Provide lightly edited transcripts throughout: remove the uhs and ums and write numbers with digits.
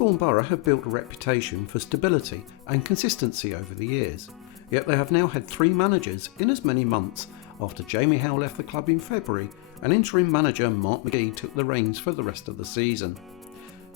Eastbourne Borough have built a reputation for stability and consistency over the years, yet they have now had 3 managers in as many months after Jamie Howell left the club in February and interim manager Mark McGhee took the reins for the rest of the season.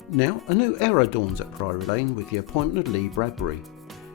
Now a new era dawns at Priory Lane with the appointment of Lee Bradbury.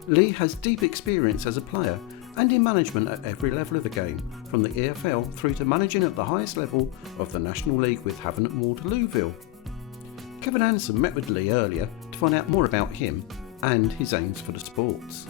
Lee has deep experience as a player and in management at every level of the game, from the EFL through to managing at the highest level of the National League with Havant and Waterlooville. Kevin Anderson met with Lee earlier to find out more about him and his aims for the sports.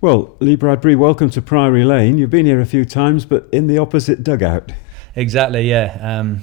Well, Lee Bradbury, welcome to Priory Lane. You've been here a few times, but in the opposite dugout. Exactly, yeah.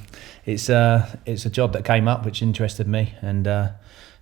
It's a job that came up which interested me, and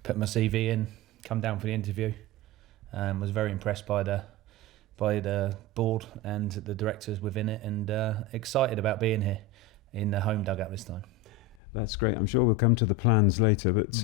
put my CV in, come down for the interview. Was very impressed by the board and the directors within it, and excited about being here in the home dugout this time. That's great. I'm sure we'll come to the plans later, but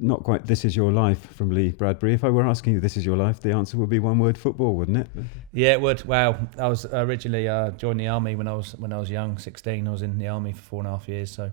not quite this is your life from Lee Bradbury. If I were asking you this is your life, the answer would be one word: football, wouldn't it? Yeah, it would. Well, I was originally joined the army when I was young, 16. I was in the army for 4.5 years, so,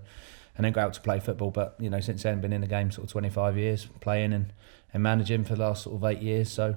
and then got out to play football. But since then, been in the game sort of 25 years, playing and managing for the last sort of 8 years. So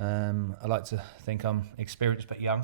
I like to think I'm experienced but young,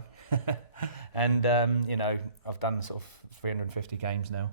and I've done sort of 350 games now.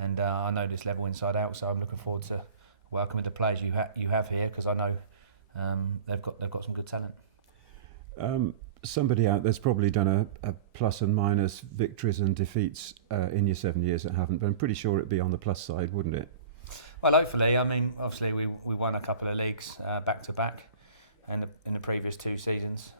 And I know this level inside out, so I'm looking forward to welcoming the players you have here, because I know they've got some good talent. Somebody out there's probably done a plus and minus victories and defeats in your 7 years that haven't, but I'm pretty sure it'd be on the plus side, wouldn't it? Well, hopefully. I mean, obviously we won a couple of leagues back to back, and in the previous 2 seasons,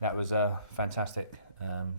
that was a fantastic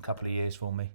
couple of years for me.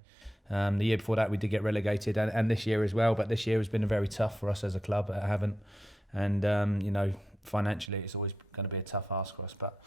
The year before that we did get relegated, and this year as well, but this year has been very tough for us as a club at Havant, and financially it's always going to be a tough ask for us, but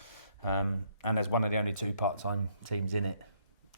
and there's one of the only 2 part-time teams in it,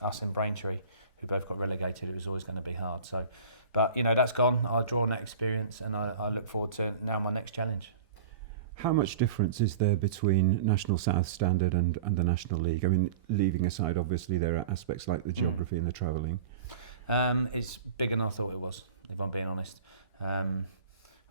us and Braintree, who both got relegated. It was always going to be hard, so but that's gone. I draw on that experience, and I look forward to now my next challenge. How much difference is there between National South Standard and the National League? I mean, leaving aside, obviously, there are aspects like the geography and the travelling. It's bigger than I thought it was, if I'm being honest.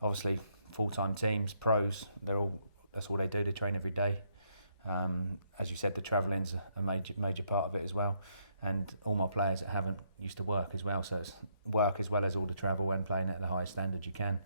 Obviously, full-time teams, pros, that's all they do. They train every day. As you said, the travelling's a major part of it as well. And all my players that haven't used to work as well, so it's work as well as all the travel when playing at the highest standard you can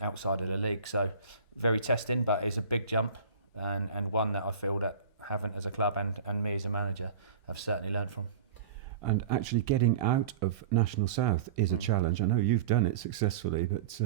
outside of the league. So very testing, but it's a big jump, and one that I feel that Havant as a club and me as a manager have certainly learned from. And actually getting out of National South is a challenge. I know you've done it successfully, but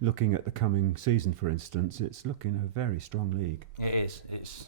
looking at the coming season, for instance, it's looking a very strong league. It is. It's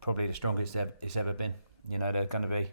probably the strongest it's ever been. There are going to be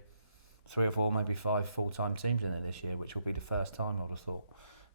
3 or 4, maybe 5 full-time teams in it this year, which will be the first time, I would have thought.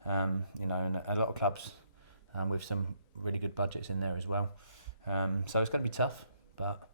And a lot of clubs with some really good budgets in there as well. So it's going to be tough, but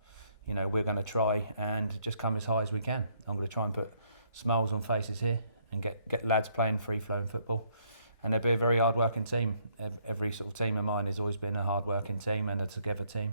we're going to try and just come as high as we can. I'm going to try and put smiles on faces here and get lads playing free-flowing football, and they'll be a very hard-working team. Every sort of team of mine has always been a hard-working team and a together team,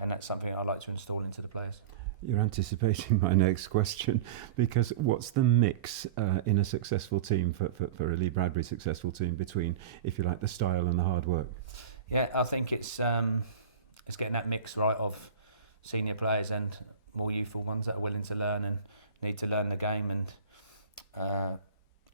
and that's something I'd like to install into the players. You're anticipating my next question, because what's the mix in a successful team for a Lee Bradbury successful team between, if you like, the style and the hard work? Yeah, I think it's getting that mix right of senior players and more youthful ones that are willing to learn and need to learn the game,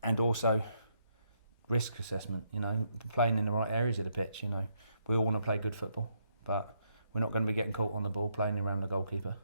and also risk assessment. Playing in the right areas of the pitch. We all want to play good football, but we're not going to be getting caught on the ball playing around the goalkeeper.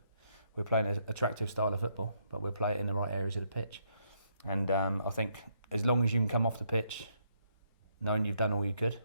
We're playing an attractive style of football, but we'll play it in the right areas of the pitch. And I think as long as you can come off the pitch knowing you've done all you could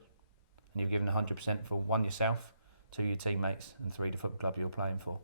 and you've given 100% for 1, yourself, 2, your teammates, and 3, the football club you're playing for,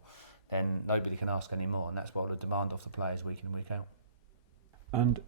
then nobody can ask any more, and that's what I demand of the players week in and week out. And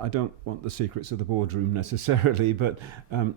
I don't want the secrets of the boardroom necessarily, but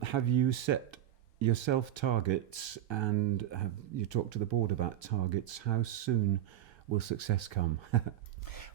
have you set yourself targets, and have you talked to the board about targets? How soon will success come?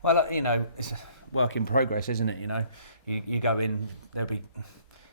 Well, it's a work in progress, isn't it? You go in, there'll be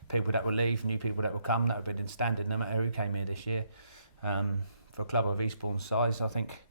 people that will leave, new people that will come. That have been in standard no matter who came here this year. For a club of Eastbourne's size, I think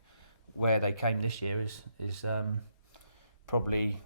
where they came this year is probably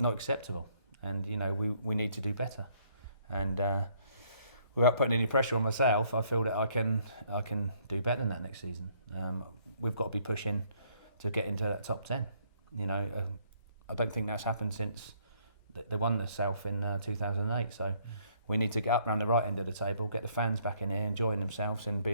not acceptable, and we need to do better. and without putting any pressure on myself, I feel that I can do better than that next season. We've got to be pushing to get into that top 10. I don't think that's happened since they won the South in 2008. So we need to get up around the right end of the table, get the fans back in here, enjoying themselves and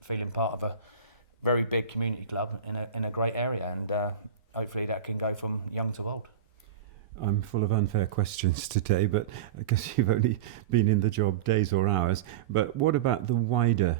feeling part of a very big community club in a great area, and hopefully that can go from young to old. I'm full of unfair questions today, but I guess you've only been in the job days or hours. But what about the wider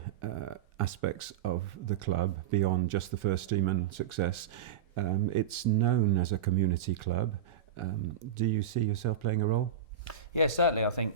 aspects of the club beyond just the first team and success? It's known as a community club. Do you see yourself playing a role? Yeah, certainly. I think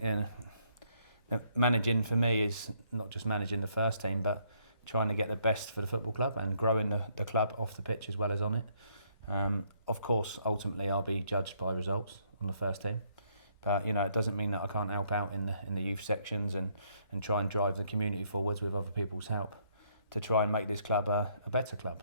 managing for me is not just managing the first team, but trying to get the best for the football club and growing the club off the pitch as well as on it. Of course, ultimately, I'll be judged by results on the first team, but it doesn't mean that I can't help out in the youth sections and try and drive the community forwards with other people's help to try and make this club a better club.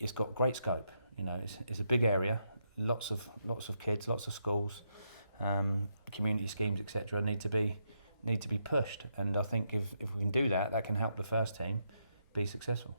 It's got great scope. It's a big area, lots of kids, lots of schools, community schemes, etc. need to be pushed, and I think if we can do that, that can help the first team be successful.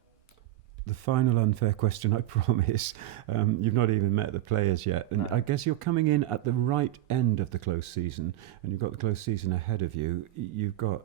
The final unfair question, I promise. You've not even met the players yet, and I guess you're coming in at the right end of the close season, and you've got the close season ahead of you. You've got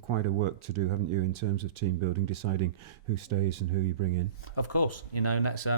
quite a work to do, haven't you, in terms of team building, deciding who stays and who you bring in? Of course, and that's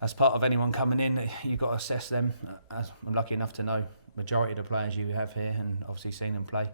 as part of anyone coming in, you've got to assess them. As I'm lucky enough to know majority of the players you have here, and obviously seen them play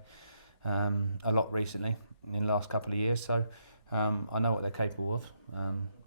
a lot recently in the last couple of years, so I know what they're capable of.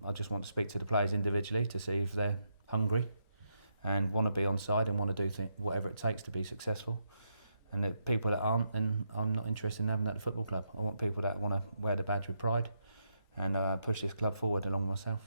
I just want to speak to the players individually to see if they're hungry and want to be on side and want to do whatever it takes to be successful. And the people that aren't, then I'm not interested in having that at the football club. I want people that want to wear the badge with pride and push this club forward along with myself.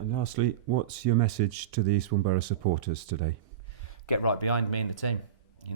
And lastly, what's your message to the Eastbourne Borough supporters today? Get right behind me and the team.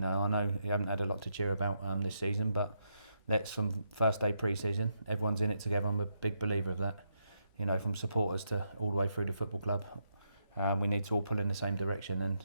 I know you haven't had a lot to cheer about this season, but that's from first day pre-season. Everyone's in it together. I'm a big believer of that. From supporters to all the way through the football club. We need to all pull in the same direction, and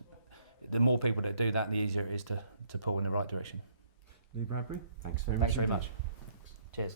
the more people that do that, the easier it is to pull in the right direction. Lee Bradbury, thanks very much. Thanks very much. Cheers.